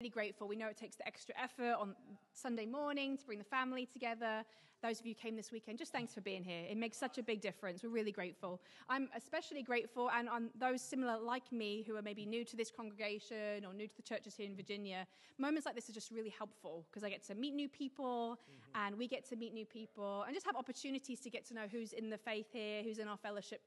Really grateful. We know it takes the extra effort on Sunday morning to bring the family together. Those of you who came this weekend, just thanks for being here. It makes such a big difference. We're really grateful. I'm especially grateful, and on those similar like me who are maybe new to this congregation or new to the churches here in Virginia, moments like this are just really helpful because I get to meet new people, and we get to meet new people, and just have opportunities to get to know who's in the faith here, who's in our fellowship,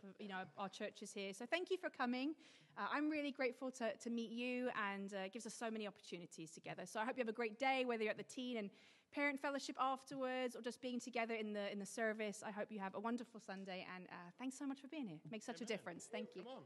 our churches here. So thank you for coming. I'm really grateful to meet you, and it gives us so many opportunities together. So I hope you have a great day, whether you're at the teen and parent fellowship afterwards or just being together in the service. I hope you have a wonderful Sunday, and thanks so much for being here. It makes such a difference. Thank you. Come on.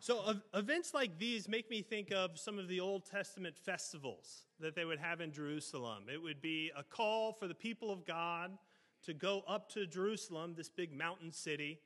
So events like these make me think of some of the Old Testament festivals that they would have in Jerusalem. It would be a call for the people of God to go up to Jerusalem, this big mountain city,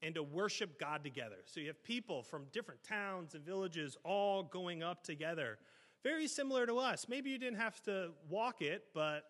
and to worship God together. So you have people from different towns and villages all going up together. Very similar to us. Maybe you didn't have to walk it, but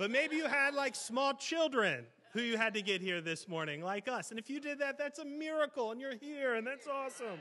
maybe you had like small children who you had to get here this morning, like us. And if you did that, that's a miracle, and you're here, and that's awesome.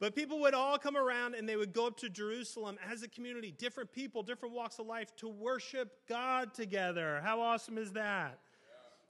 But people would all come around, and they would go up to Jerusalem as a community, different people, different walks of life, to worship God together. How awesome is that?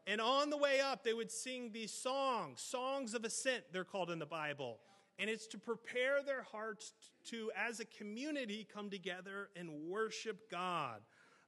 Yeah. And on the way up, they would sing these songs of ascent, they're called in the Bible. And it's to prepare their hearts to, as a community, come together and worship God.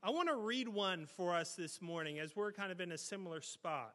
I want to read one for us this morning as we're kind of in a similar spot.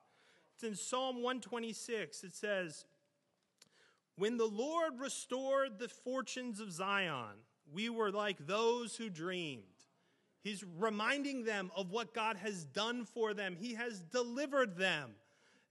It's in Psalm 126. It says, "When the Lord restored the fortunes of Zion, we were like those who dreamed." He's reminding them of what God has done for them. He has delivered them.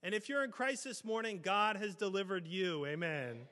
And if you're in Christ this morning, God has delivered you. Amen.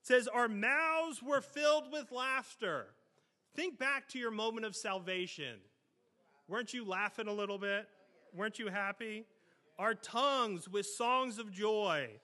It says, "Our mouths were filled with laughter." Think back to your moment of salvation. Weren't you laughing a little bit? Weren't you happy? "Our tongues with songs of joy.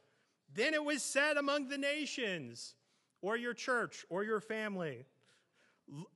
Then it was said among the nations," or your church, or your family,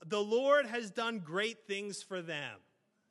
"The Lord has done great things for them."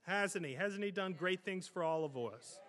Hasn't he? Hasn't he done great things for all of us?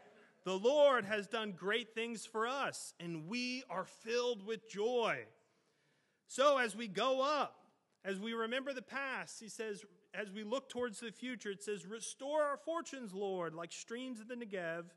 "The Lord has done great things for us, and we are filled with joy." So as we go up, as we remember the past, he says, as we look towards the future, it says, "Restore our fortunes, Lord, like streams of the Negev.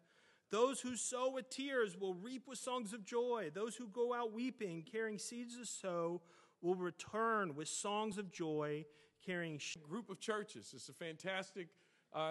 Those who sow with tears will reap with songs of joy. Those who go out weeping, carrying seeds to sow, will return with songs of joy, carrying group of churches. It's a fantastic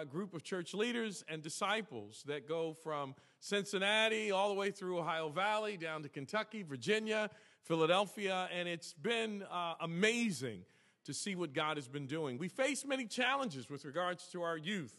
group of church leaders and disciples that go from Cincinnati all the way through Ohio Valley, down to Kentucky, Virginia, Philadelphia, and it's been amazing to see what God has been doing. We face many challenges with regards to our youth.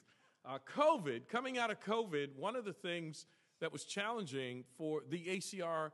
Coming out of COVID, one of the things that was challenging for the ACR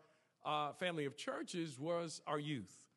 family of churches was our youth.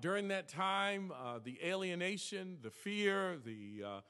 During that time, the alienation, the fear, the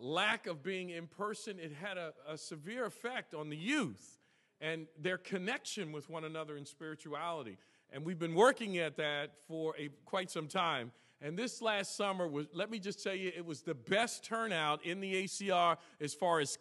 lack of being in person, it had a severe effect on the youth and their connection with one another in spirituality. And we've been working at that for quite some time. And this last summer let me just tell you, it was the best turnout in the ACR as far as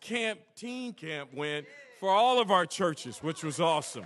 teen camp went for all of our churches, which was awesome.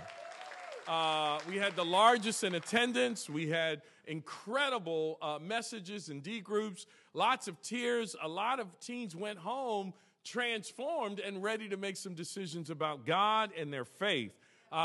We had the largest in attendance. We had incredible messages and D groups, lots of tears. A lot of teens went home transformed and ready to make some decisions about God and their faith.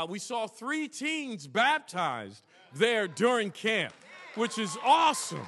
We saw 3 teens baptized there during camp, which is awesome.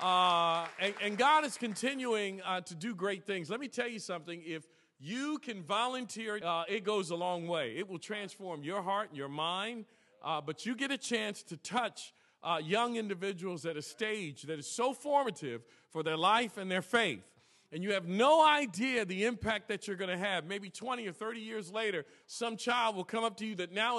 And God is continuing to do great things. Let me tell you something. If you can volunteer, it goes a long way. It will transform your heart and your mind. But you get a chance to touch young individuals at a stage that is so formative for their life and their faith. And you have no idea the impact that you're going to have. Maybe 20 or 30 years later, some child will come up to you that now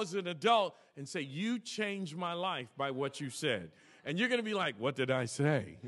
is an adult and say, "You changed my life by what you said." And you're going to be like, "What did I say?"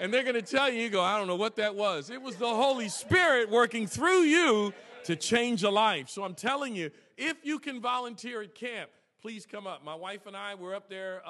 And they're going to tell you, "I don't know what that was." It was the Holy Spirit working through you to change a life. So I'm telling you, if you can volunteer at camp, please come up. My wife and I were up there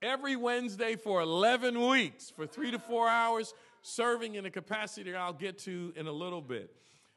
every Wednesday for 11 weeks, for 3 to 4 hours, serving in a capacity that I'll get to in a little bit.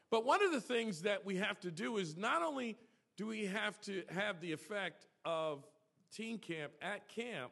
But one of the things that we have to do is not only do we have to have the effect of teen camp at camp,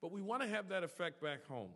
but we want to have that effect back home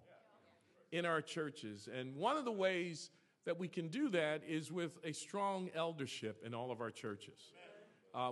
in our churches. And one of the ways that we can do that is with a strong eldership in all of our churches.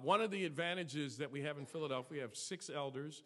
One of the advantages that we have in Philadelphia, we have 6 elders,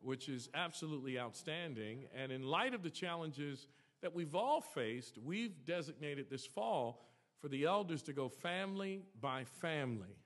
which is absolutely outstanding. And in light of the challenges that we've all faced, we've designated this fall for the elders to go family by family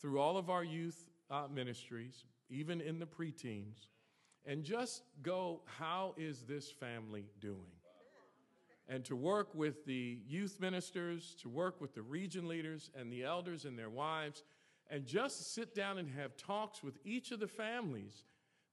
through all of our youth ministries, even in the preteens, and just go, how is this family doing? And to work with the youth ministers, to work with the region leaders and the elders and their wives, and just sit down and have talks with each of the families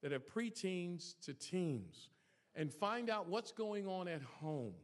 that have preteens to teens and find out what's going on at home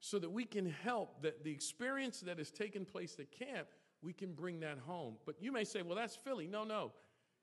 so that we can help that the experience that has taken place at camp, we can bring that home. But you may say, well, that's Philly. No.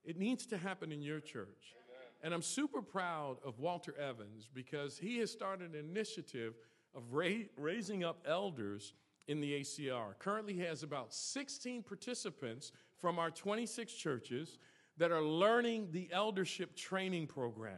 It needs to happen in your church. And I'm super proud of Walter Evans because he has started an initiative of raising up elders in the ACR. Currently he has about 16 participants from our 26 churches that are learning the eldership training program,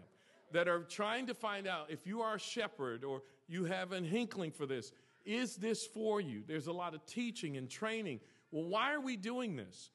that are trying to find out if you are a shepherd or you have an inkling for this, is this for you? There's a lot of teaching and training. Well, why are we doing this?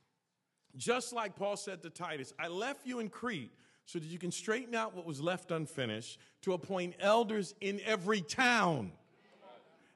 Just like Paul said to Titus, I left you in Crete so that you can straighten out what was left unfinished, to appoint elders in every town.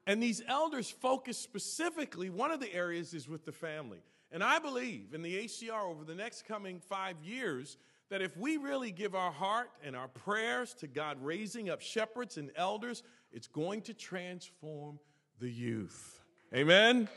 And these elders focus specifically, one of the areas is with the family. And I believe in the ACR over the next coming 5 years that if we really give our heart and our prayers to God raising up shepherds and elders, it's going to transform the youth. Amen?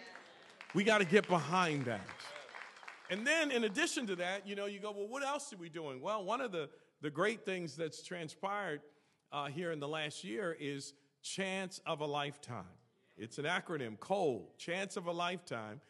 We got to get behind that. And then in addition to that, you go, well, what else are we doing? Well, one of the great things that's transpired here in the last year is Chance of a Lifetime. It's an acronym, COLE, Chance of a Lifetime.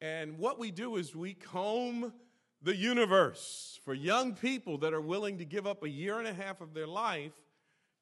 And what we do is we comb the universe for young people that are willing to give up a year and a half of their life,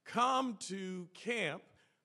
come to camp,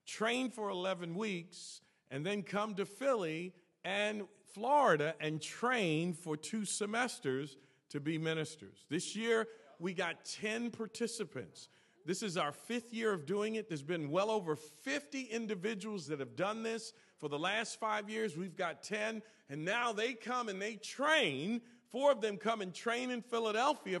train for 11 weeks, and then come to Philly and Florida and train for 2 semesters to be ministers. This year, we got 10 participants. This is our 5th year of doing it. There's been well over 50 individuals that have done this. For the last 5 years, we've got 10, and now they come and they train. 4 of them come and train in Philadelphia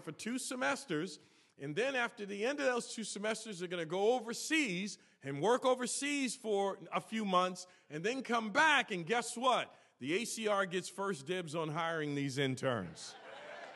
for 2 semesters, and then after the end of those 2 semesters, they're going to go overseas and work overseas for a few months, and then come back, and guess what? The ACR gets first dibs on hiring these interns.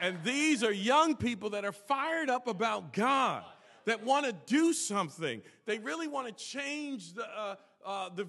And these are young people that are fired up about God, that want to do something. They really want to change the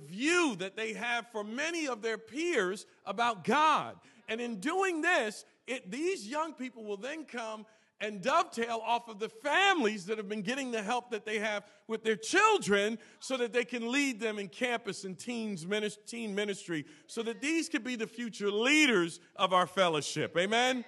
view that they have for many of their peers about God. And in doing this, these young people will then come and dovetail off of the families that have been getting the help that they have with their children so that they can lead them in campus and teen ministry so that these could be the future leaders of our fellowship. Amen?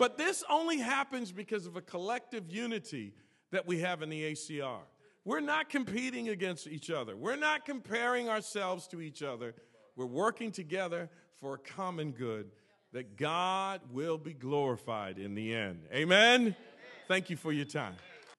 But this only happens because of a collective unity that we have in the ACR. We're not competing against each other. We're not comparing ourselves to each other. We're working together for a common good that God will be glorified in the end. Amen? Thank you for your time.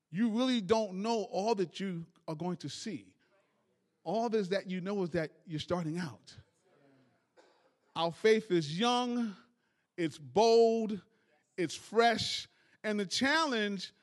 You really don't know all that you are going to see. All this that you know is that you're starting out. Our faith is young, it's bold, it's fresh, and the challenge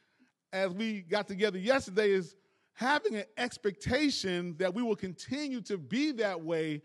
as we got together yesterday is having an expectation that we will continue to be that way,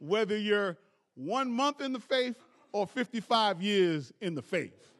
whether you're 1 month in the faith or 55 years in the faith.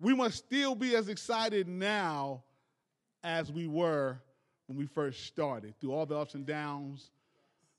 We must still be as excited now as we were when we first started, through all the ups and downs,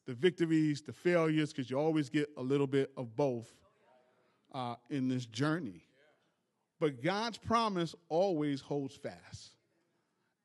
the victories, the failures, because you always get a little bit of both in this journey. But God's promise always holds fast.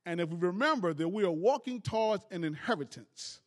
And if we remember that we are walking towards an inheritance,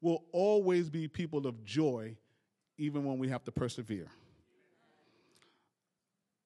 we'll always be people of joy, even when we have to persevere.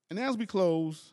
And as we close,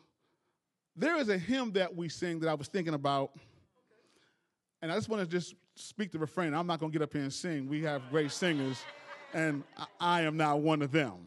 there is a hymn that we sing that I was thinking about. And I just want to just speak the refrain. I'm not going to get up here and sing. We have great singers, and I am not one of them.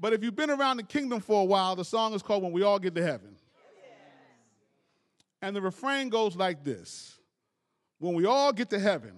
But if you've been around the kingdom for a while, the song is called When We All Get to Heaven. And the refrain goes like this. When we all get to heaven,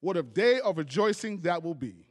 what a day of rejoicing that will be.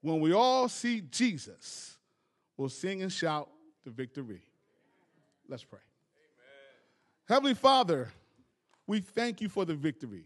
When we all see Jesus, we'll sing and shout the victory. Let's pray. Amen. Heavenly Father, we thank you for the victory.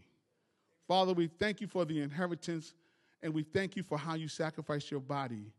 Father, we thank you for the inheritance, and we thank you for how you sacrificed your body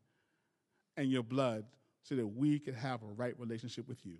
and your blood so that we could have a right relationship with you.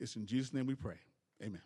It's in Jesus' name we pray. Amen.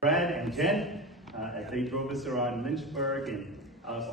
Brad and Jen, as they drove us around Lynchburg, and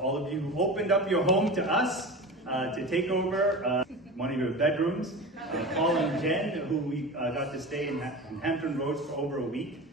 all of you who opened up your home to us to take over one of your bedrooms. Paul and Jen, who we got to stay in Hampton Roads for over a week.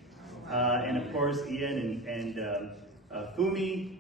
And of course, Ian and Fumi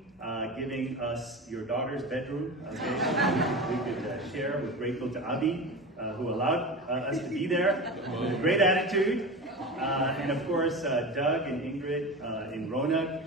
giving us your daughter's bedroom. Okay? We could share. We're grateful to Abi, who allowed us to be there with a great attitude. And of course, Doug and Ingrid in Roanoke.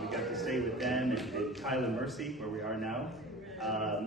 We got to stay with them, and Tyler Mercy, where we are now,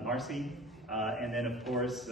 Marcy. And then, of course,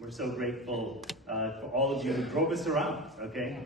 we're so grateful for all of you who drove us around, okay,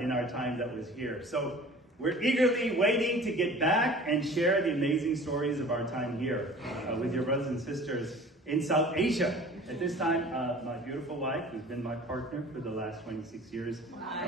in our time that was here. So we're eagerly waiting to get back and share the amazing stories of our time here with your brothers and sisters in South Asia. At this time, my beautiful wife, who's been my partner for the last 26 years,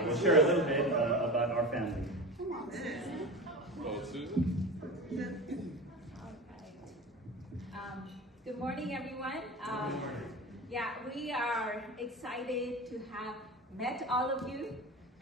will share a little bit about our family. Good morning, everyone. Yeah, we are excited to have met all of you,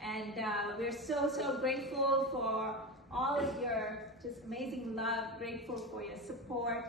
and we're so grateful for all of your just amazing love, grateful for your support,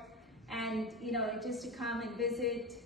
and just to come and visit.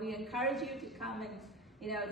We encourage you to come and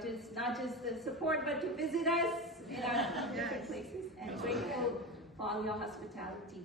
just not just the support, but to visit us in our different places, and grateful for all your hospitality.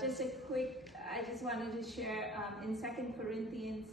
Just a quick, I just wanted to share in 2 Corinthians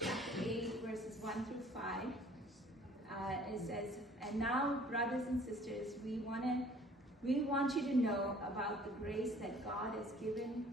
chapter 8, verses 1 through 5. It says, "And now, brothers and sisters, we want you to know about the grace that God has given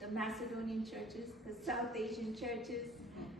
the Macedonian churches, the South Asian churches.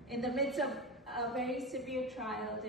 In the midst of a very severe trial,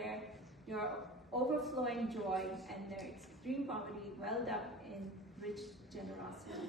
your overflowing joy and their extreme poverty welled up in rich generosity.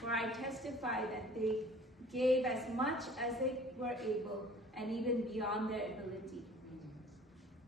For I testify that they gave as much as they were able, and even beyond their ability.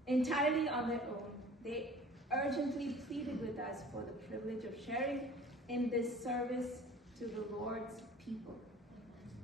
Entirely on their own, they urgently pleaded with us for the privilege of sharing in this service to the Lord's people.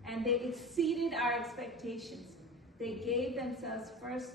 And they exceeded our expectations. They gave themselves first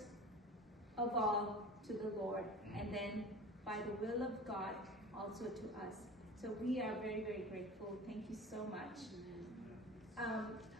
of all to the Lord, and then by the will of God also to us. So we are very, very grateful. Thank you so much.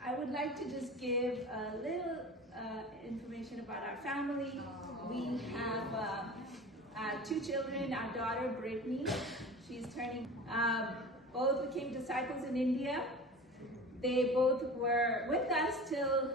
I would like to just give a little information about our family. We have 2 children. Our daughter, Brittany, she's turning, both became disciples in India. They both were with us till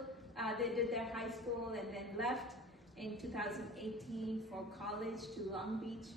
they did their high school and then left in 2018 for college to Long Beach,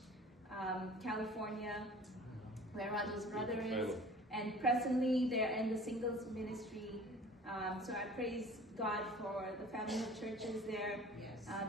California, where Raja's brother is. And presently they're in the singles ministry. So I praise God for the family of churches there,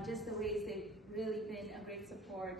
just the ways they've really been a great support.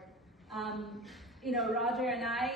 Roger and I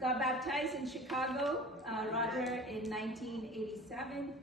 got baptized in Chicago, Roger in 1987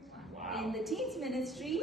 in the teens ministry.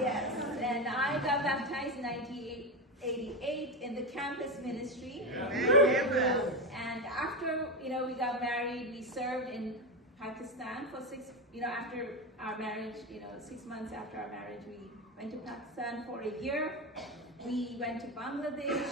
Yes, and I got baptized in 1988 in the campus ministry. And after we got married, we served in Pakistan for after our marriage, 6 months after our marriage, we went to Pakistan for a year. We went to Bangladesh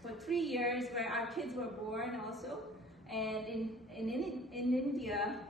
for 3 years, where our kids were born also. And in India,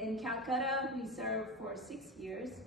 in Calcutta, we served for 6 years.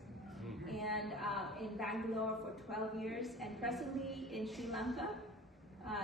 And in Bangalore for 12 years. And presently in Sri Lanka,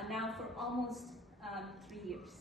now for almost 3 years.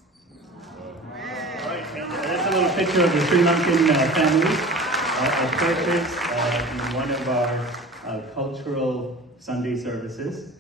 All right, that's a little picture of the Sri Lankan family, our churches in one of our cultural Sunday services.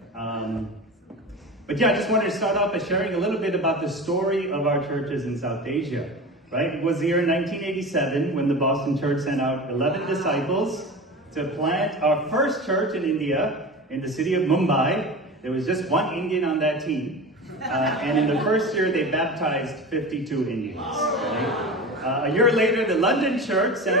But yeah, I just wanted to start off by sharing a little bit about the story of our churches in South Asia. Right? It was the year 1987 when the Boston Church sent out 11 disciples to plant our first church in India, in the city of Mumbai. There was just one Indian on that team. And in the first year, they baptized 52 Indians. Right? A year later, the London church sent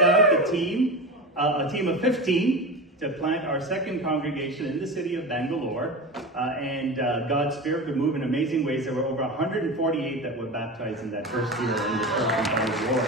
out a team of 15 to plant our second congregation in the city of Bangalore. And God's Spirit would move in amazing ways. There were over 148 that were baptized in that first year in the church in Bangalore.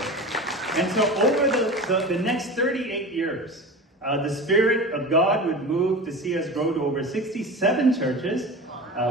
And so over the next 38 years, the Spirit of God would move to see us grow to over 67 churches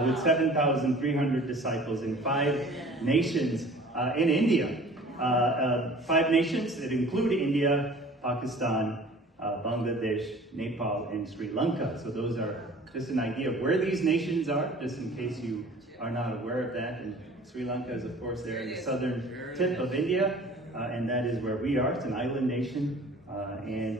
with 7,300 disciples in 5 nations in India. 5 nations that include India, Pakistan, Bangladesh, Nepal, and Sri Lanka. So those are just an idea of where these nations are, just in case you are not aware of that. And Sri Lanka is, of course, there in the southern tip of India, and that is where we are. It's an island nation, and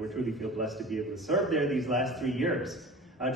we truly feel blessed to be able to serve there these last 3 years.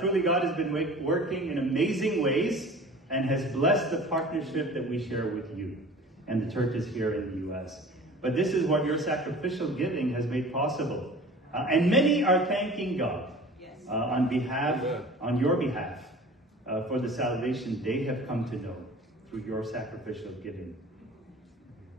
Truly, God has been working in amazing ways and has blessed the partnership that we share with you and the churches here in the U.S. But this is what your sacrificial giving has made possible. And many are thanking God on your behalf, for the salvation they have come to know through your sacrificial giving.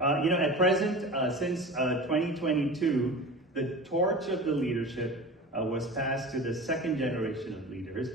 At present, since 2022, the torch of the leadership was passed to the second generation of leaders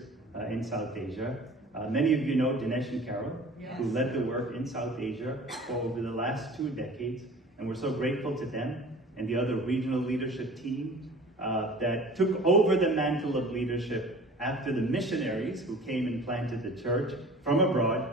in South Asia. Many of you know Dinesh and Carol, who led the work in South Asia for over the last 2 decades. And we're so grateful to them and the other regional leadership team that took over the mantle of leadership after the missionaries who came and planted the church from abroad,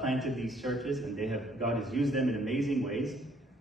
planted these churches, and God has used them in amazing ways.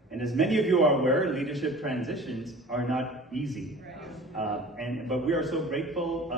And as many of you are aware, leadership transitions are not easy. But we are so grateful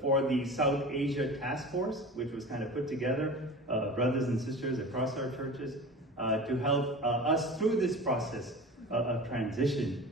for the South Asia Task Force, which was kind of put together, brothers and sisters across our churches, to help us through this process of transition,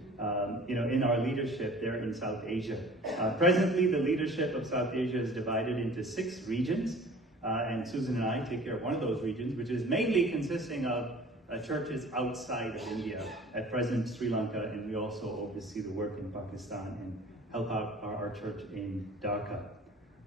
in our leadership there in South Asia. Presently, the leadership of South Asia is divided into 6 regions, and Susan and I take care of one of those regions, which is mainly consisting of churches outside of India. At present, Sri Lanka, and we also oversee the work in Pakistan and help out our church in Dhaka.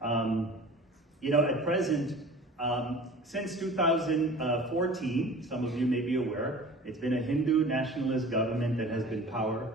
At present, since 2014, some of you may be aware, it's been a Hindu nationalist government that has been in power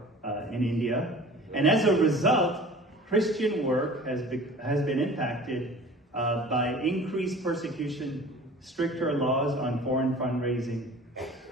in India. And as a result, Christian work has been impacted by increased persecution, stricter laws on foreign fundraising,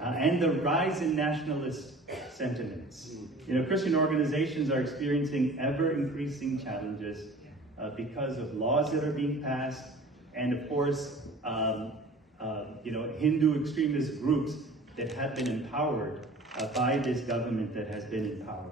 and the rise in nationalist sentiments. Christian organizations are experiencing ever-increasing challenges because of laws that are being passed, and of course, Hindu extremist groups that have been empowered by this government that has been in power.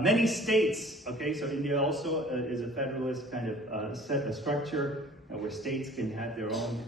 Many states, so India also is a federalist kind of set a structure where states can have their own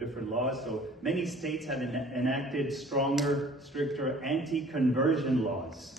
different laws. So many states have enacted stronger, stricter anti-conversion laws,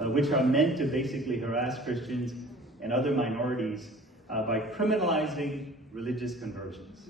which are meant to basically harass Christians and other minorities by criminalizing religious conversions,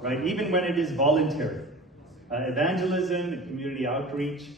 right? Even when it is voluntary. Evangelism and community outreach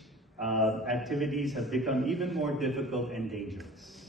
activities have become even more difficult and dangerous.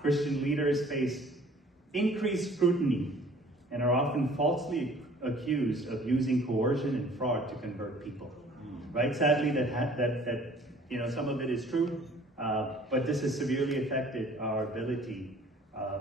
Christian leaders face increased scrutiny and are often falsely accused of using coercion and fraud to convert people, right? Sadly, that some of it is true, but this has severely affected our ability,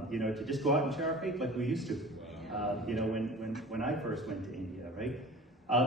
to just go out and share our faith like we used to, when I first went to India, right?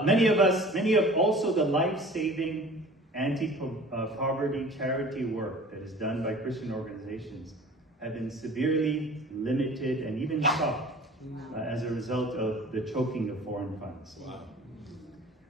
Many of also the life-saving anti-poverty charity work that is done by Christian organizations have been severely limited and even stopped as a result of the choking of foreign funds. Wow.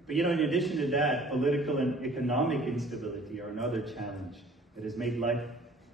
But in addition to that, political and economic instability are another challenge that has made life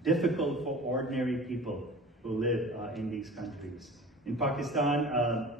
difficult for ordinary people who live in these countries. In Pakistan,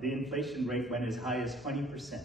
the inflation rate went as high as 20%,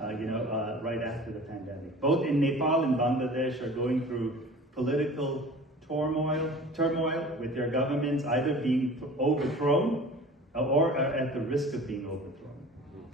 right after the pandemic. Both in Nepal and Bangladesh are going through political turmoil with their governments either being overthrown or are at the risk of being overthrown,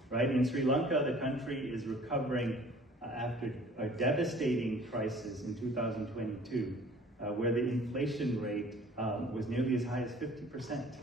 right? In Sri Lanka, the country is recovering after a devastating crisis in 2022 where the inflation rate was nearly as high as 50%.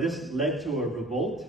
This led to a revolt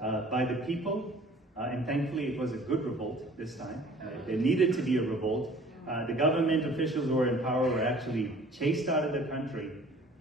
by the people, and thankfully it was a good revolt this time. There needed to be a revolt. The government officials who were in power were actually chased out of the country.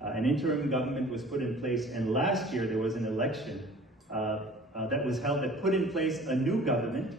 An interim government was put in place, and last year there was an election that was held that put in place a new government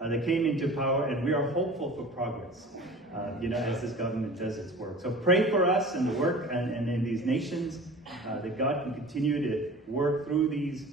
that came into power, and we are hopeful for progress, as this government does its work. So pray for us and the work and in these nations, that God can continue to work through these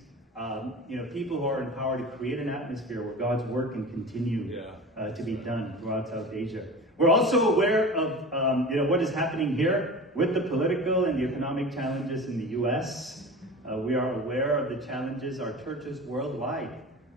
people who are in power to create an atmosphere where God's work can continue to be done throughout South Asia. We're also aware of what is happening here with the political and the economic challenges in the U.S. We are aware of the challenges our churches worldwide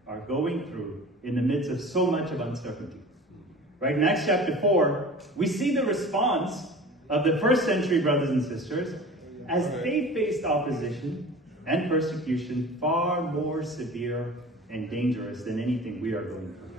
are going through in the midst of so much of uncertainty. Right, in Acts chapter 4, we see the response of the first century brothers and sisters as they faced opposition and persecution far more severe and dangerous than anything we are going through.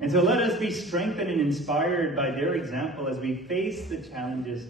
And so let us be strengthened and inspired by their example as we face the challenges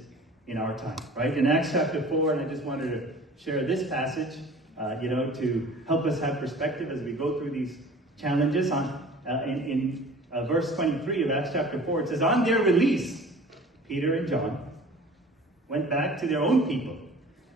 in our time. Right, in Acts chapter 4, and I just wanted to share this passage, to help us have perspective as we go through these challenges. In verse 23 of Acts chapter 4, it says, on their release, Peter and John went back to their own people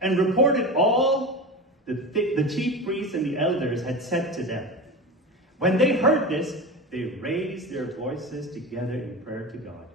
and reported all the chief priests and the elders had said to them. When they heard this, they raised their voices together in prayer to God.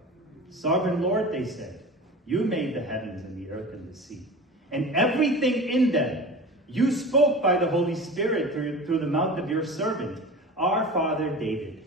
Sovereign Lord, they said, you made the heavens and the earth and the sea, and everything in them. You spoke by the Holy Spirit through the mouth of your servant, our father David.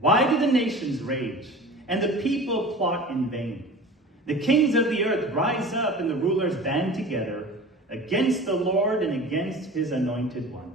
Why do the nations rage and the people plot in vain? The kings of the earth rise up and the rulers band together against the Lord and against his anointed one.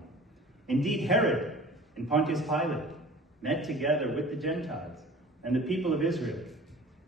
Indeed, Herod and Pontius Pilate met together with the Gentiles and the people of Israel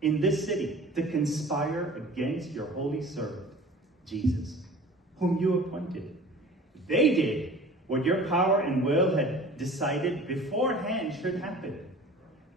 in this city to conspire against your holy servant, Jesus, whom you appointed. They did what your power and will had decided beforehand should happen.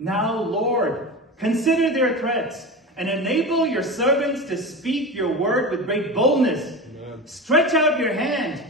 Now, Lord, consider their threats and enable your servants to speak your word with great boldness. Amen. Stretch out your hand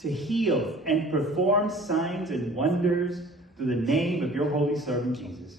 to heal and perform signs and wonders through the name of your holy servant Jesus.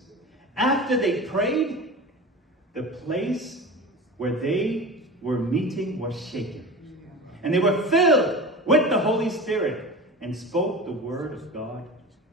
After they prayed, the place where they were meeting was shaken. And they were filled with the Holy Spirit and spoke the word of God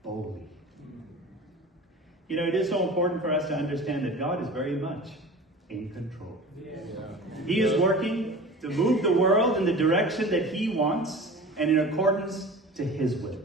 boldly. It is so important for us to understand that God is very much in control. Yeah. He is working to move the world in the direction that he wants and in accordance to his will.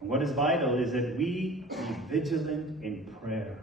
And what is vital is that we be vigilant in prayer,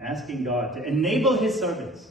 asking God to enable his servants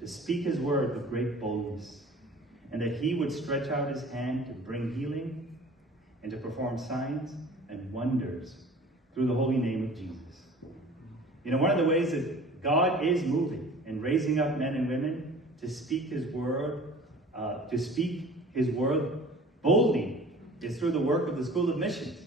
to speak his word with great boldness, and that he would stretch out his hand to bring healing and to perform signs and wonders through the holy name of Jesus. One of the ways that God is moving and raising up men and women to speak his word boldly is through the work of the School of Missions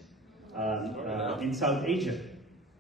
in South Asia,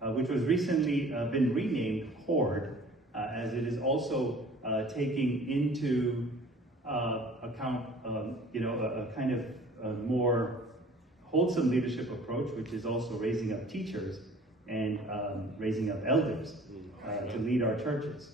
which was recently been renamed CORD, as it is also taking into account, a kind of more wholesome leadership approach, which is also raising up teachers and raising up elders to lead our churches,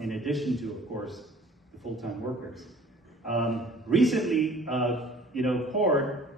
in addition to, of course, the full-time workers. Recently, CORD,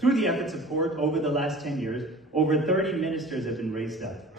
through the efforts of CORD over the last 10 years, over 30 ministers have been raised up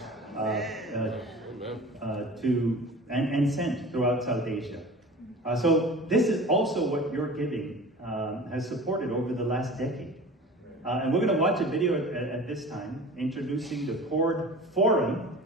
and sent throughout South Asia. So this is also what your giving has supported over the last decade. And we're going to watch a video at this time introducing the CORD Forum,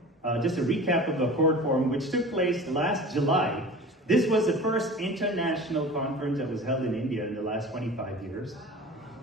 just a recap of the CORD Forum, which took place last July. This was the first international conference that was held in India in the last 25 years.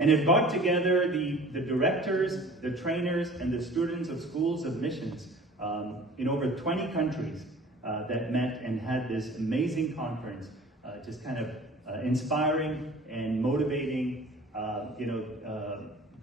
And it brought together the directors, the trainers, and the students of schools of missions in over 20 countries that met and had this amazing conference, just kind of inspiring and motivating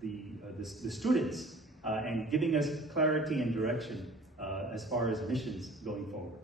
the students and giving us clarity and direction as far as missions going forward.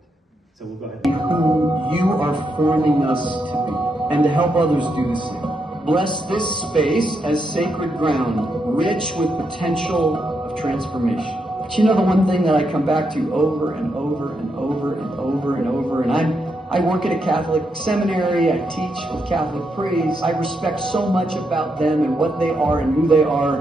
So we'll go ahead. Who you are forming us to be, and to help others do the same. Bless this space as sacred ground, rich with potential of transformation. But you know the one thing that I come back to over and over and over and over and over, and I work at a Catholic seminary, I teach with Catholic priests, I respect so much about them and what they are and who they are,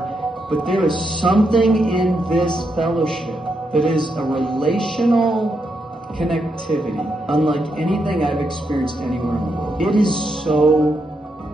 but there is something in this fellowship that is a relational connectivity unlike anything I've experienced anywhere in the world. It is so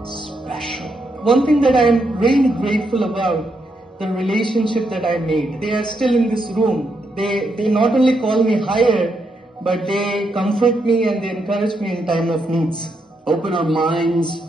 special. One thing that I'm really grateful about, the relationship that I made. They are still in this room. They not only call me higher, but they comfort me and they encourage me in time of needs. Open our minds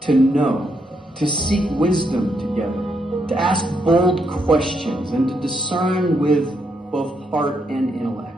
to know, to seek wisdom together, to ask bold questions, and to discern with both heart and intellect.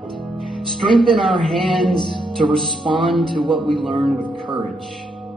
Strengthen our hands to respond to what we learn with courage,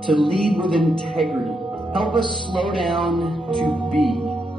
to lead with integrity. Help us slow down to be,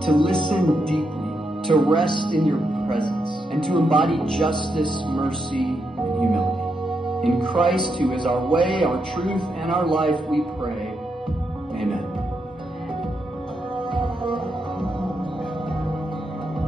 to listen deeply, to rest in your presence, and to embody justice, mercy, and humility. In Christ, who is our way, our truth, and our life, we pray. Amen.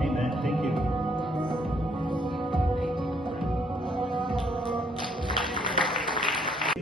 Amen. Thank you.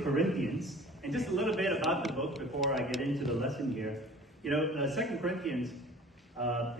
Corinthians, and just a little bit about the book before I get into the lesson here. You know, 2 Corinthians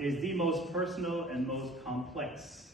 is the most personal and most complex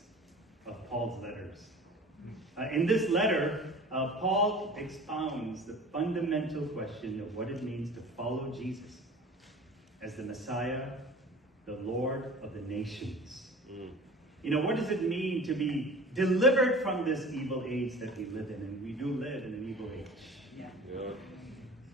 of Paul's letters. In this letter, Paul expounds the fundamental question of what it means to follow Jesus as the Messiah, the Lord of the nations. You know, what does it mean to be delivered from this evil age that we live in? And we do live in an evil age. Yeah.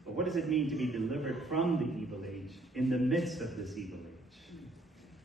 But what does it mean to be delivered from the evil age in the midst of this evil age?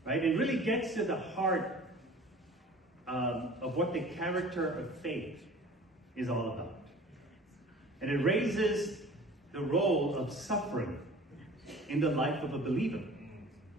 Right? It really gets to the heart of what the character of faith is all about. And it raises the role of suffering in the life of a believer.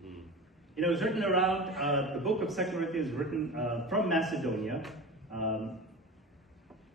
You know, it was written around, the book of 2 Corinthians was written from Macedonia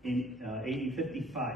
in AD 55.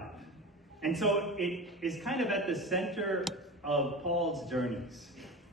And so it is kind of at the center of Paul's journeys,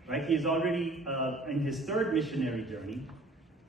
right? He's already in his third missionary journey,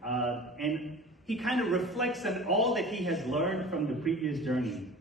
and he kind of reflects on all that he has learned from the previous journey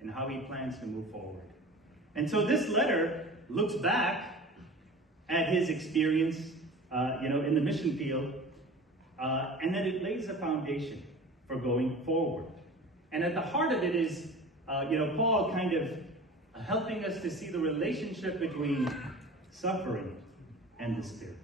and how he plans to move forward. And so this letter looks back at his experience, in the mission field, and then it lays a foundation for going forward. And at the heart of it is, Paul kind of helping us to see the relationship between suffering and the Spirit.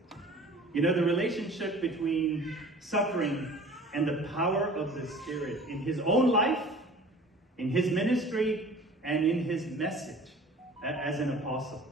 You know, the relationship between suffering and the power of the Spirit in his own life, in his ministry, and in his message as an apostle.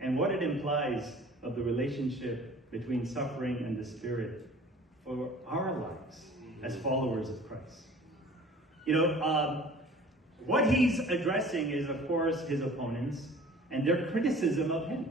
And what it implies of the relationship between suffering and the Spirit for our lives as followers of Christ. You know, what he's addressing is, of course, his opponents and their criticism of him.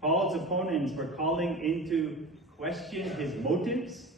Paul's opponents were calling into question his motives,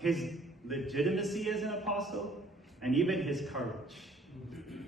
his legitimacy as an apostle, and even his courage.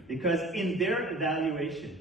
Because in their evaluation,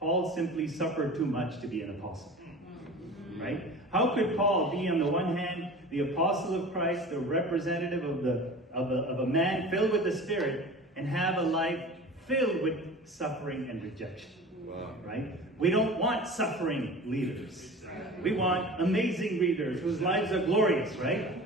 Paul simply suffered too much to be an apostle. Right? How could Paul be, on the one hand, the apostle of Christ, the representative of a man filled with the Spirit, and have a life filled with suffering and rejection? Wow. Right? We don't want suffering leaders. We want amazing leaders whose lives are glorious, right?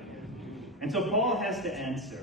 And so Paul has to answer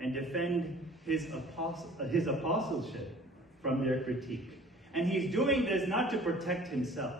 and defend his apostleship from their critique. And he's doing this not to protect himself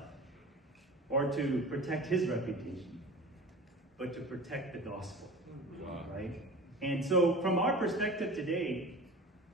or to protect his reputation, but to protect the gospel. Wow. Right? And so from our perspective today,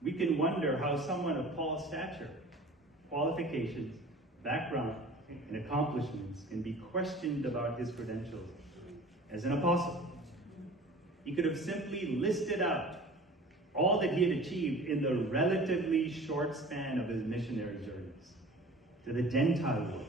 we can wonder how someone of Paul's stature, qualifications, background, and accomplishments can be questioned about his credentials as an apostle. He could have simply listed out all that he had achieved in the relatively short span of his missionary journeys to the Gentile world.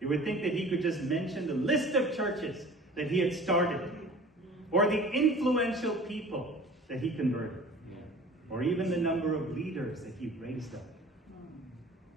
You would think that he could just mention the list of churches that he had started, or the influential people that he converted, or even the number of leaders that he raised up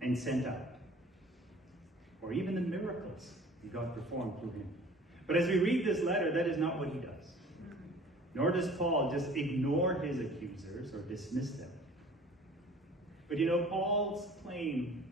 and sent out, or even the miracles that God performed through him. But as we read this letter, that is not what he does. Nor does Paul just ignore his accusers or dismiss them. But you know, Paul's claim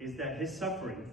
is that his suffering,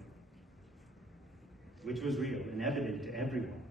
which was real and evident to everyone,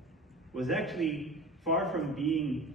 was actually far from being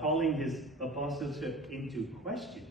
calling his apostleship into question,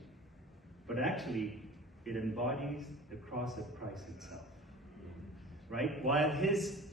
but actually it embodies the cross of Christ itself. Right? While his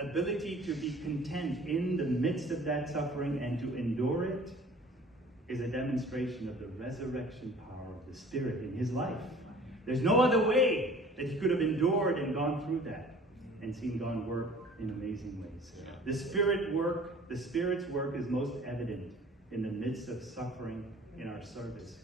ability to be content in the midst of that suffering and to endure it is a demonstration of the resurrection power of the Spirit in his life. There's no other way that he could have endured and gone through that and seen God work in amazing ways. The Spirit's work is most evident in the midst of suffering in our service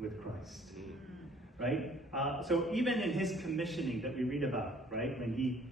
with Christ. Right? So even in his commissioning that we read about, right, when he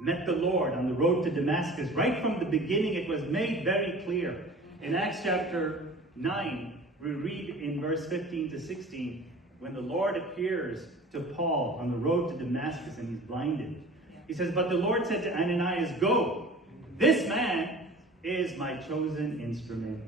met the Lord on the road to Damascus, right from the beginning it was made very clear. In Acts chapter 9, we read in verse 15 to 16, when the Lord appears to Paul on the road to Damascus and he's blinded. He says, "But the Lord said to Ananias, 'Go, this man is my chosen instrument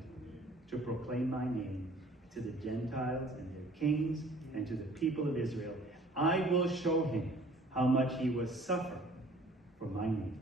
to proclaim my name to the Gentiles and their kings and to the people of Israel. I will show him how much he will suffer for my name.'"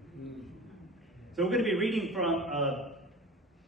So we're going to be reading from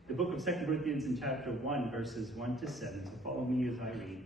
the book of 2 Corinthians in chapter 1, verses 1 to 7. So follow me as I read.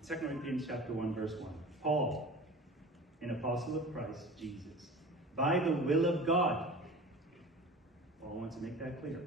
2 Corinthians chapter 1, verse 1. Paul, an apostle of Christ Jesus, by the will of God. Paul wants to make that clear.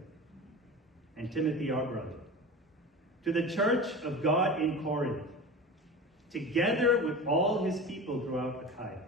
And Timothy, our brother, to the church of God in Corinth, together with all his people throughout Achaia,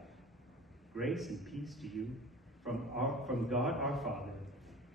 grace and peace to you from God our Father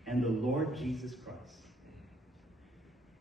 and the Lord Jesus Christ.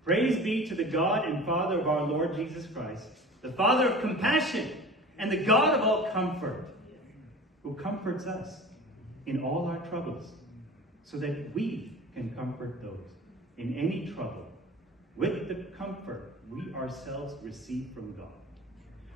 Praise be to the God and Father of our Lord Jesus Christ, the Father of compassion and the God of all comfort, who comforts us in all our troubles, so that we can comfort those in any trouble with the comfort we ourselves receive from God.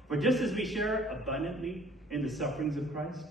For just as we share abundantly in the sufferings of Christ,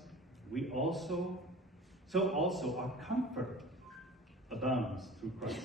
so also our comfort abounds through Christ.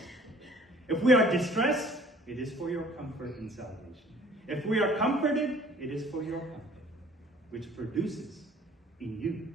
If we are distressed, it is for your comfort and salvation. If we are comforted, it is for your comfort, which produces in you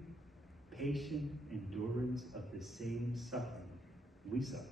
patient endurance of the same suffering we suffer.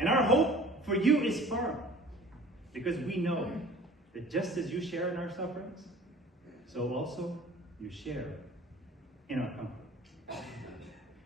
And our hope for you is firm, because we know that just as you share in our sufferings, so also you share in our comfort.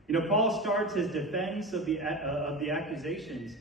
You know, Paul starts his defense of the accusations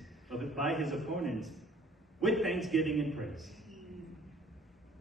by his opponents with thanksgiving and praise.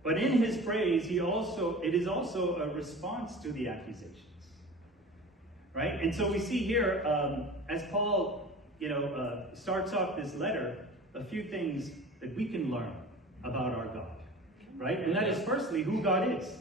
But in his praise, it is also a response to the accusations, right? And so we see here, as Paul, starts off this letter, a few things that we can learn about our God, right? And that is firstly who God is.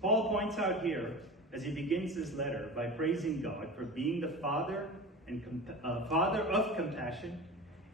Paul points out here, as he begins this letter, by praising God for being the Father of compassion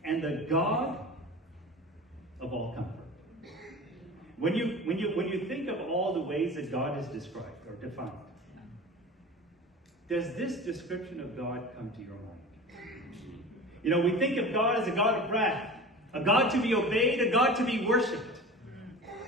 and the God of all comfort. When you think of all the ways that God is described or defined, does this description of God come to your mind? We think of God as a God of wrath, a God to be obeyed, a God to be worshipped.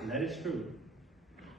And that is true.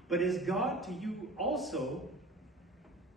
But is God to you also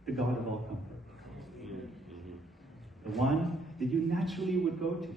the God of all comfort? The one that you naturally would go to,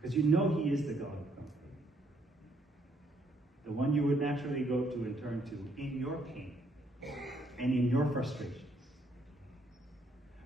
because you know he is the God of comfort. The one you would naturally go to and turn to in your pain and in your frustrations.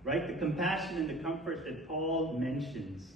Right? The compassion and the comfort that Paul mentions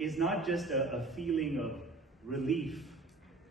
is not just a feeling of relief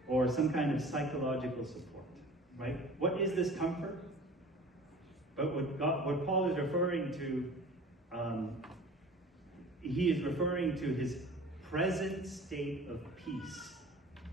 or some kind of psychological support. Right? What is this comfort? But what Paul is referring to, he is referring to his present state of peace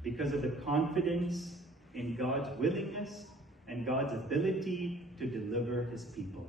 because of the confidence in God's willingness and God's ability to deliver his people.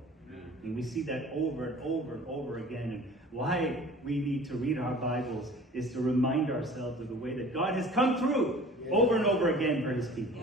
And we see that over and over and over again. And why we need to read our Bibles is to remind ourselves of the way that God has come through over and over again for his people.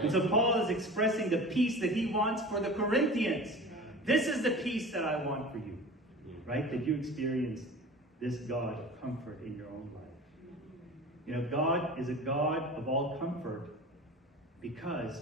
And so Paul is expressing the peace that he wants for the Corinthians. This is the peace that I want for you, right? That you experience this God of comfort in your own life. You know, God is a God of all comfort because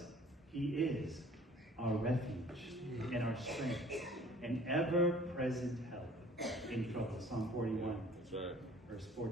he is our refuge and our strength and ever-present help in trouble. Psalm 41, That's right.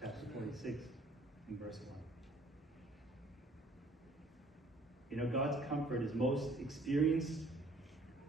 chapter 46, and verse 1. You know, God's comfort is most experienced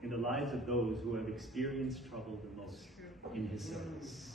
in the lives of those who have experienced trouble the most in his service.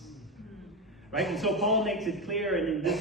Right? And so Paul makes it clear, and in this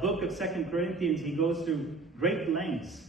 book of 2 Corinthians, he goes through great lengths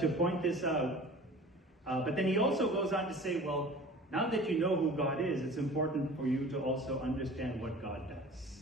to point this out. But then he also goes on to say, well, now that you know who God is, it's important for you to also understand what God does.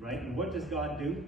Right? And what does God do?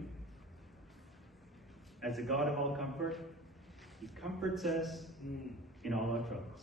As a God of all comfort, he comforts us in all our troubles.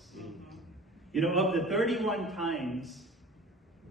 You know, of the 31 times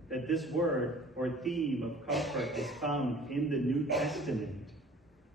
that this word or theme of comfort is found in the New Testament,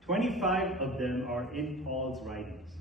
25 of them are in Paul's writings.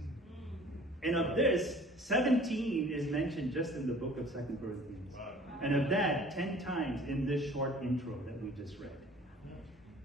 And of this, 17 is mentioned just in the book of 2 Corinthians. And of that, 10 times in this short intro that we just read.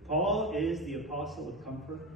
Paul is the apostle of comfort,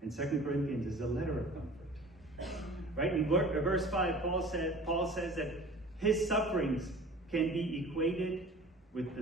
and 2 Corinthians is a letter of comfort. Right? In verse 5, Paul says that his sufferings can be equated with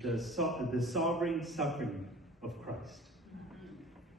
the sovereign suffering of Christ.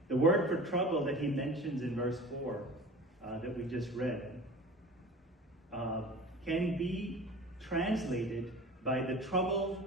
The word for trouble that he mentions in verse 4 that we just read can be translated by the trouble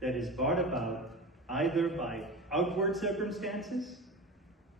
that is brought about either by outward circumstances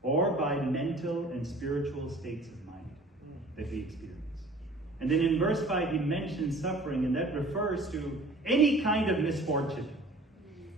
or by mental and spiritual states of mind that we experience. And then in verse 5 he mentions suffering, and that refers to any kind of misfortune,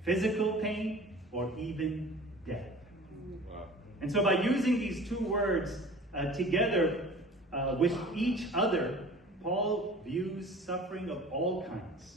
physical pain, or even death. Wow. And so by using these two words together with each other, Paul views suffering of all kinds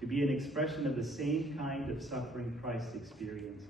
to be an expression of the same kind of suffering Christ experienced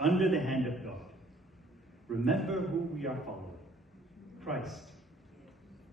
under the hand of God. Remember who we are following: Christ,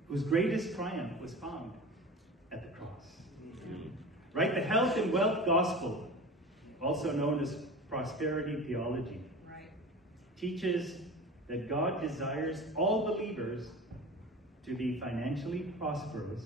whose greatest triumph was found at the cross. Right? The health and wealth gospel, also known as prosperity theology, teaches that God desires all believers to be financially prosperous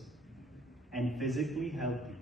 and physically healthy,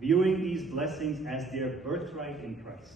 viewing these blessings as their birthright in Christ.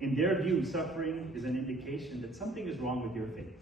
In their view, suffering is an indication that something is wrong with your faith.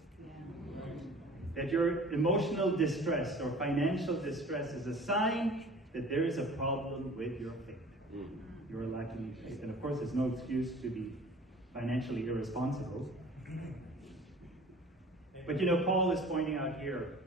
That your emotional distress or financial distress is a sign that there is a problem with your faith. You're lacking faith. And of course, there's no excuse to be financially irresponsible. But you know, Paul is pointing out here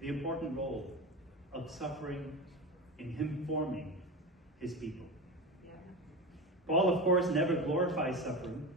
the important role of suffering in him forming his people. Paul, of course, never glorifies suffering,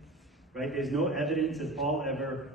right? There's no evidence that Paul ever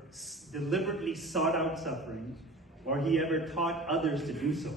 deliberately sought out suffering, or he ever taught others to do so,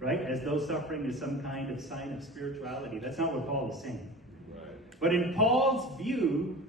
right? As though suffering is some kind of sign of spirituality. That's not what Paul is saying. Right. But in Paul's view,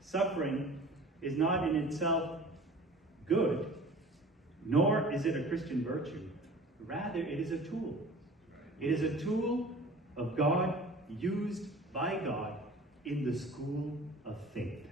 suffering is not in itself good, nor is it a Christian virtue. Rather, it is a tool. It is a tool of God, used by God in the school of faith.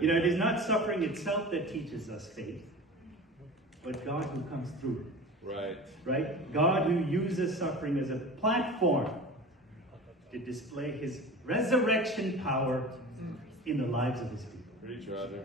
You know, it is not suffering itself that teaches us faith, but God who comes through it. Right. Right? God who uses suffering as a platform to display his resurrection power in the lives of his people. Preach, rather.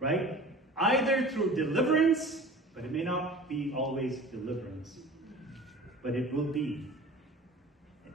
Right? Either through deliverance, but it may not be always deliverance, but it will be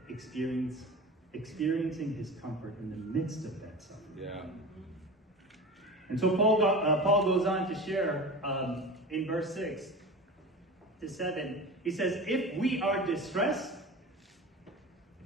experiencing his comfort in the midst of that suffering. Yeah. And so Paul goes on to share in verse 6 to 7, he says, if we are distressed,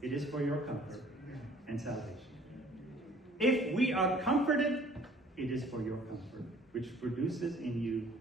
it is for your comfort and salvation. If we are comforted, it is for your comfort, which produces in you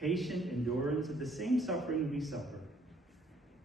patient endurance of the same suffering we suffer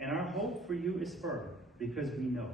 And our hope for you is firm, because we know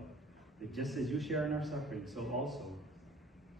that just as you share in our suffering, so also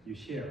you share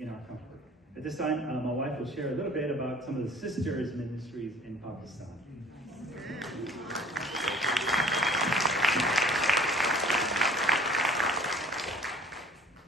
in our comfort. At this time, my wife will share a little bit about some of the sisters' ministries in Pakistan.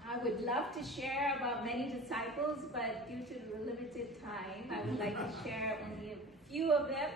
I would love to share about many disciples, but due to the limited time, I would like to share only a few of them.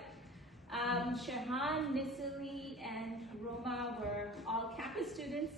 Shahan, Nisali, and Roma were all campus students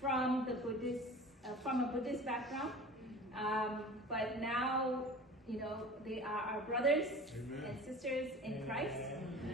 from a Buddhist background. But now, they are our brothers and sisters in Christ.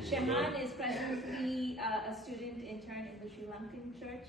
Shahan is presently a student intern in the Sri Lankan church.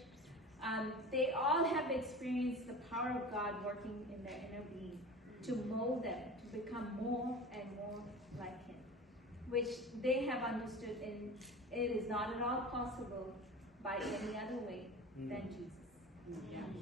They all have experienced the power of God working in their inner being to mold them to become more and more like Him, which they have understood it is not at all possible by any other way than Jesus.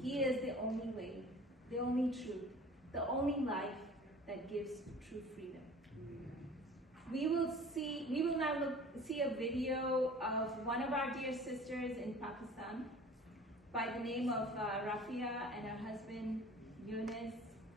He is the only way, the only truth, the only life that gives true freedom. We will now see a video of one of our dear sisters in Pakistan by the name of Rafia and her husband Yunus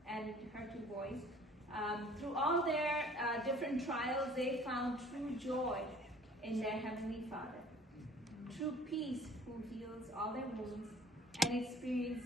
and her two boys. Through all their different trials, they found true joy in their Heavenly Father, true peace who heals all their wounds, and experience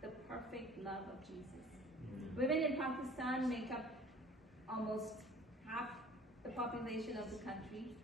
the perfect love of Jesus. Women in Pakistan make up almost half the population of the country.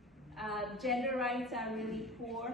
Gender rights are really poor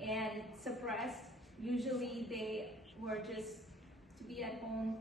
and suppressed. Usually they were just to be at home,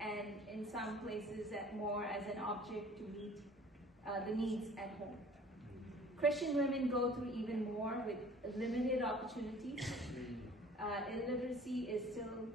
and in some places more as an object to meet the needs at home. Christian women go through even more with limited opportunities. Illiteracy is still,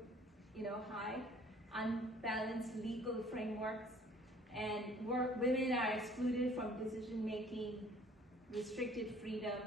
high, unbalanced legal frameworks, and women are excluded from decision-making, restricted freedom,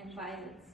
and violence.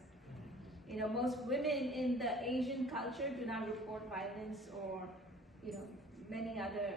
Most women in the Asian culture do not report violence or, many other,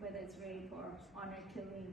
whether it's rape or honor killing.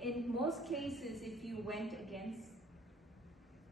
In most cases, if you went against,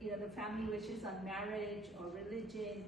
the family wishes on marriage or religion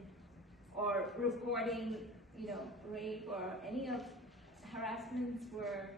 or reporting, rape or any of harassments were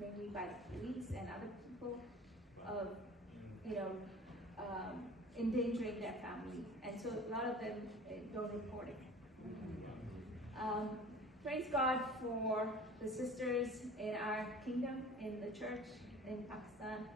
mainly by the police and other people of, endangering their family. And so a lot of them don't report it. Praise God for the sisters in our kingdom, in the church in Pakistan.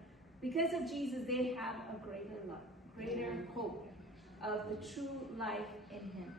Because of Jesus, they have a greater love, greater hope of the true life in Him.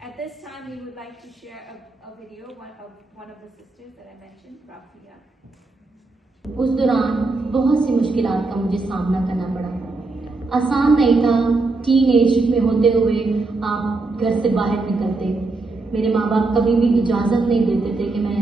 At this time, we would like to share a video of one of the sisters that I mentioned, Rafia. उस दौरान बहुत सी मुश्किलात का मुझे सामना करना पड़ा। आसान नहीं था। टीन एज में होते हुए आप घर से बाहर निकलते। मेरे माँ बाप कभी भी इजाज़त नहीं देते थे कि मैं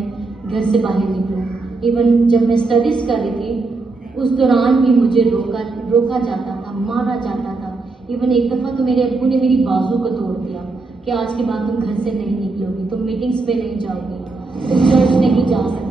घर से बाहर निकलूँ। इवन जब मैं स्टडीज़ कर रही थी, उस दौरान भी मुझे रोका जाता था, मारा जाता था। इवन एक दफ़ा तो मेरे अब्बू ने मेरी बाजू को तोड़ दिया कि आज के बाद तुम घर से नहीं निकलोगी, तुम मीटिंग्स पे नहीं जाओगी, तुम चर्च नहीं जा सकते।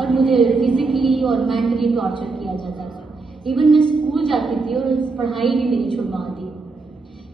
और मुझे फिजिकली और मेंटली टॉर्चर किया जाता था। इवन मैं स्कूल जाती थी और पढ़ाई भी मेरी छुड़वा दी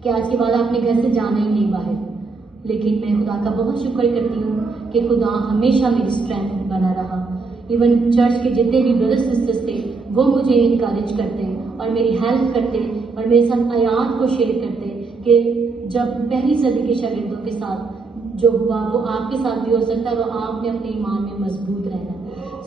कि आज के बाद आपने घर से जाना ही नहीं बाहर। लेकिन मैं खुदा का बहुत शुक्र करती हूँ कि खुदा हमेशा मेरी स्ट्रेंथ बना रहा। इवन चर्च के जितने भी ब्रदर्स सिस्टर्स थे वो मुझे इनकरेज करते और मेरी हेल्प करते और मेरे साथ आयात को शेयर करते कि जब पहली सदी के शागिर्दों के साथ जो हुआ वो आपके साथ भी हो सकता है और आपने अपने ईमान में मजबूत रहना।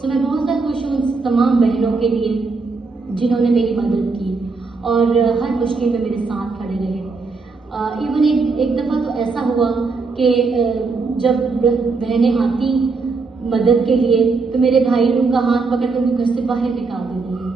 सो मैं बहुत ज़्यादा खुश हूँ उन तमाम बहनों के लिए जिन्होंने मेरी मदद की और हर मुश्किल में मेरे साथ खड़े रहे। इवन एक दफ़ा तो ऐसा हुआ कि जब बहनें आती मदद के लिए तो मेरे भाई उनका हाथ पकड़ के उनको घर से बाहर निकाल देते थे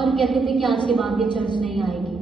और कहते थे कि आज के बाद ये चर्च नहीं आएगी।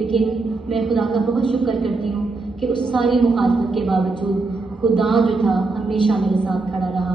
लेकिन मैं खुदा का बहुत शुक्र करती हूँ कि उस सारी मुखालफत के बावजूद खुदा जो था हमेशा मेरे साथ खड़ा रहा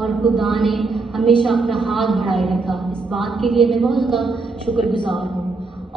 और खुदा ने हमेशा अपना हाथ बढ़ाए रखा। इस बात के लिए मैं बहुत ज़्यादा शुक्रगुजार हूँ।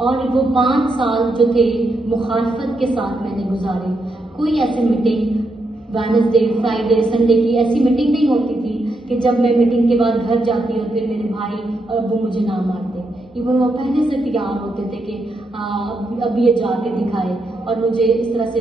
और वो 5 साल जो थे मुखालफत के साथ मैंने गुजारे। कोई ऐसी मीटिंग वेडनेसडे, फ्राइडे, संडे की ऐसी मीटिंग नहीं होती थी कि जब मैं मीटिंग के बाद घर जाती और फिर मेरे भाई और अब्बू मुझे ना मारते। इवन वो पहले से तैयार होते थे कि अब ये जाके दिखाए और मुझे इस तरह से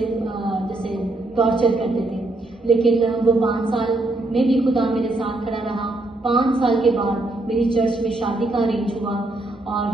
जैसे टॉर्चर करते थे। लेकिन वो 5 साल में भी खुदा मेरे साथ खड़ा रहा। 5 साल के बाद मेरी चर्च में शादी का अरेंज हुआ और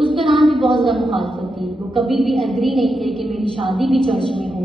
उस दौरान भी बहुत ज़्यादा मुखालफत थी। वो कभी भी एग्री नहीं थे कि मेरी शादी भी चर्च में हो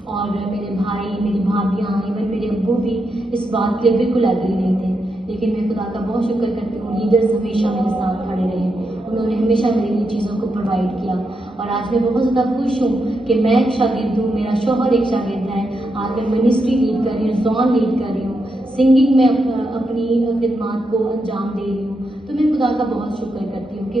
और मेरे भाई, मेरी भाभियाँ, इवन मेरे अब्बू भी इस बात के लिए बिल्कुल एग्री नहीं थे। लेकिन मैं खुदा का बहुत शुक्र करती हूँ, लीडर्स हमेशा मेरे साथ खड़े रहे, उन्होंने हमेशा मेरे लिए चीज़ों को प्रोवाइड किया। और आज मैं बहुत ज़्यादा खुश हूँ कि मैं एक शागिर्द हूँ, मेरा शौहर एक शागिर्द है। आज मैं मिनिस्ट्री लीड कर रही हूँ, जॉन लीड कर रही हूँ, सिंगिंग में अपनी खिदमत को अंजाम दे रही हूँ। तो मैं खुदा का बहुत शुक्र करती हूँ कि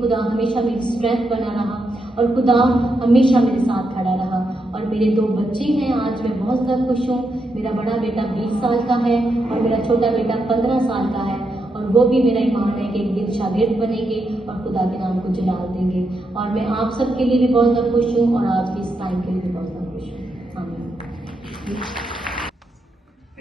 खुदा हमेशा मेरी स्ट्रेंथ बना रहा और खुदा हमेशा मेरे साथ खड़ा रहा। और मेरे 2 बच्चे हैं, आज मैं बहुत ज़्यादा खुश हूँ। मेरा बड़ा बेटा 20 साल का है और मेरा छोटा बेटा 15 साल का है और वो भी मेरा ईमान है कि एक दिन शागिर्द बनेंगे और खुदा के नाम को जलाल देंगे। और मैं आप सबके लिए भी बहुत ज़्यादा खुश हूँ और आज के इस टाइम के लिए भी बहुत ज़्यादा खुश हूँ। आमीन।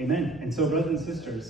Amen. And so, brothers and sisters,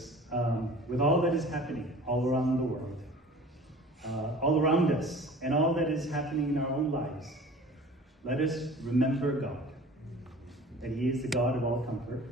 with all that is happening all around the world, all around us, and all that is happening in our own lives, let us remember God, that He is the God of all comfort.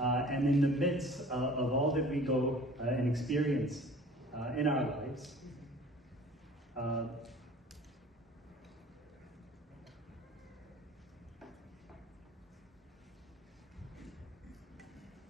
And in the midst of all that we go and experience in our lives,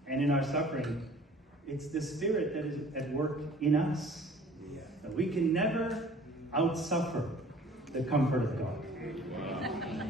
and in our suffering, it's the Spirit that is at work in us. That we can never outsuffer the comfort of God.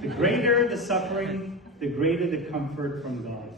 The greater the suffering, the greater the comfort from God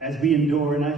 as we endure. And I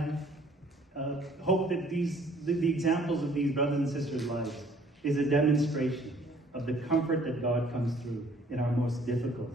hope that the examples of these brothers and sisters' lives is a demonstration of the comfort that God comes through in our most difficult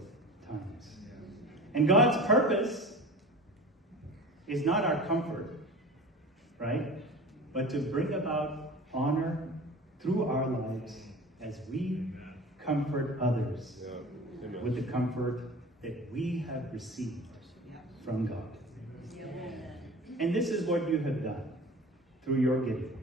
times. And God's purpose is not our comfort, right? But to bring about honor through our lives as we comfort others with the comfort that we have received from God. And this is what you have done through your giving.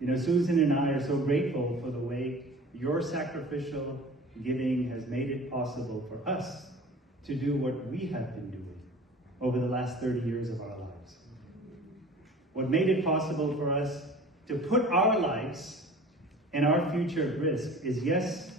You know, Susan and I are so grateful for the way your sacrificial giving has made it possible for us to do what we have been doing over the last 30 years of our lives. What made it possible for us to put our lives and our future at risk is, yes,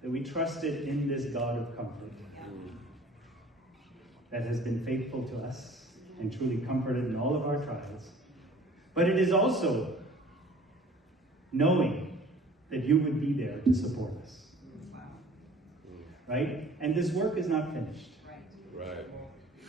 that we trusted in this God of comfort that has been faithful to us and truly comforted in all of our trials. But it is also knowing that you would be there to support us. Right? And this work is not finished. Right.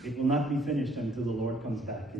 It will not be finished until the Lord comes back.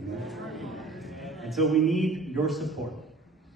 And so we need your support,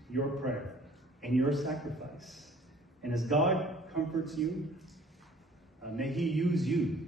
your prayer, and your sacrifice. And as God comforts you, may He use you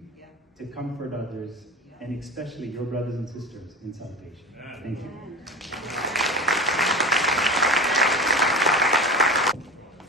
to comfort others, and especially your brothers and sisters in salvation. Thank you.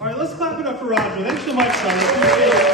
All right, let's clap it up for Roger. Thanks so much, son. Appreciate it.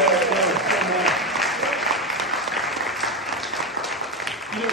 You know,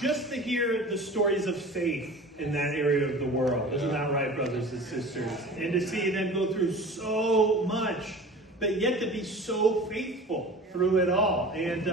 just to hear the stories of faith in that area of the world, isn't that right, brothers and sisters? And to see them go through so much, but yet to be so faithful through it all. And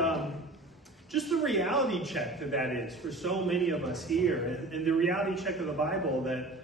just the reality check that is for so many of us here, and the reality check of the Bible that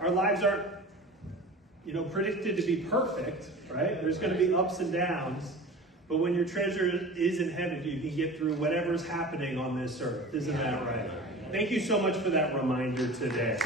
our lives aren't, you know, predicted to be perfect, right? There's going to be ups and downs, but when your treasure is in heaven, you can get through whatever's happening on this earth. Isn't that right? Thank you so much for that reminder today.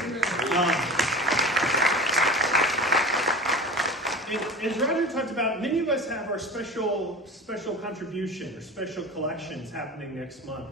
As Roger talked about, many of us have our special contribution or special collections happening next month.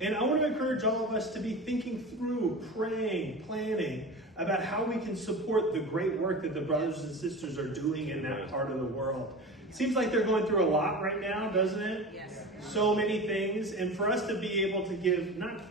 And I want to encourage all of us to be thinking through, praying, planning about how we can support the great work that the brothers and sisters are doing in that part of the world. It seems like they're going through a lot right now, doesn't it? Yes. So many things. And for us to be able to give not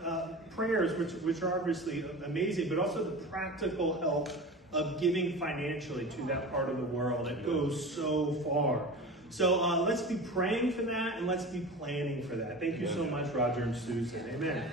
prayers, which are obviously amazing, but also the practical help of giving financially to that part of the world. It goes so far. So let's be praying for that, and let's be planning for that. Thank you so much, Roger and Susan. Amen.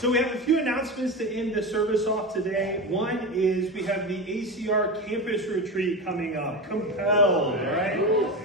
So we have a few announcements to end the service off today. One is we have the ACR Campus Retreat coming up, Compelled, right?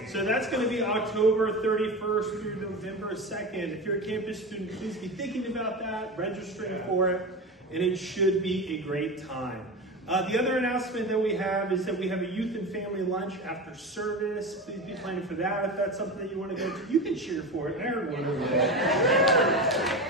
So that's going to be October 31st through November 2nd. If you're a campus student, please be thinking about that, registering for it, and it should be a great time. The other announcement that we have is that we have a youth and family lunch after service. Please be planning for that. If that's something that you want to go to, you can cheer for it. I heard one over there.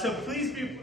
So please be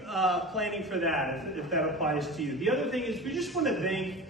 planning for that if that applies to you. The other thing is we just want to thank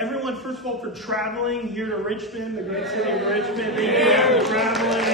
everyone, first of all, for traveling here to Richmond, the great city of Richmond. Thank you for traveling.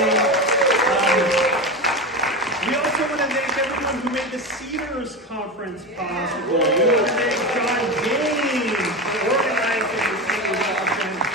We also want to thank everyone who made the Cedars Conference possible. We want to thank John James for organizing the Cedars Conference.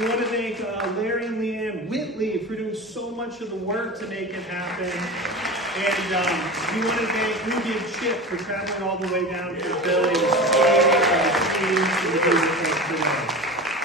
We want to thank Larry and Leanne Whitley for doing so much of the work to make it happen. And we want to thank Ruby and Chip for traveling all the way down to Philly to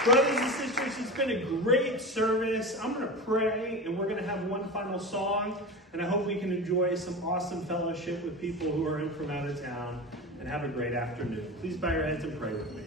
Brothers and sisters, it's been a great service. I'm going to pray, and we're going to have one final song. And I hope we can enjoy some awesome fellowship with people who are in from out of town and have a great afternoon. Please bow your heads and pray with me.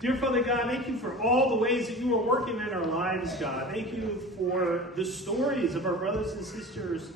Dear Father God, thank you for all the ways that you are working in our lives, God. Thank you for the stories of our brothers and sisters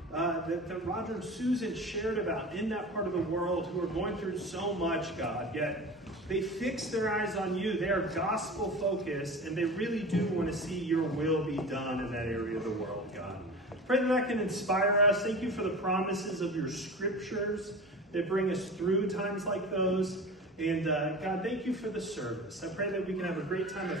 that Roger and Susan shared about in that part of the world who are going through so much, God. Yet they fix their eyes on you. They are gospel focused, and they really do want to see your will be done in that area of the world, God. Pray that can inspire us. Thank you for the promises of your scriptures that bring us through times like those. And God, thank you for the service. I pray that we can have a great time of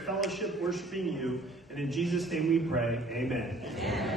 fellowship, worshiping you. And in Jesus' name we pray. Amen.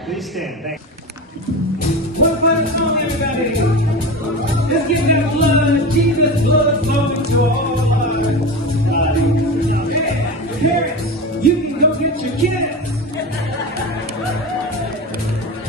Please stand. Thank you. One final song, everybody. Let's get that blood, Jesus' blood flowing to all hearts. Parents, you can go get your kids.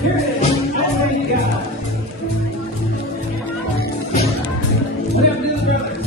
Here it is. Almighty God. What up, little brothers?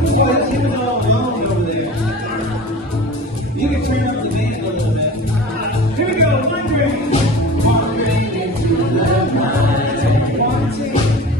Oh, let's keep it all going over there. You can turn up the band a little bit. Here we go. Wandering into the night.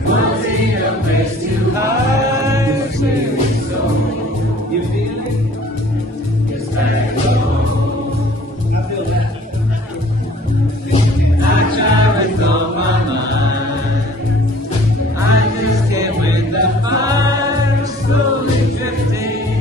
Wanting a place to hide. Spirit, soul. You feel it? It's back home. I feel that. I try with all my mind. I just can't win the fire, slowly drifting.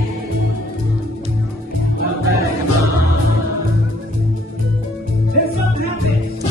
No back on. There's something happening.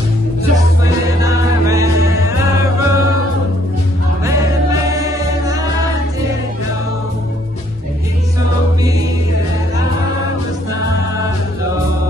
Just when I ran a road, I met a man I didn't know, and he told me that I was not alone.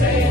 Say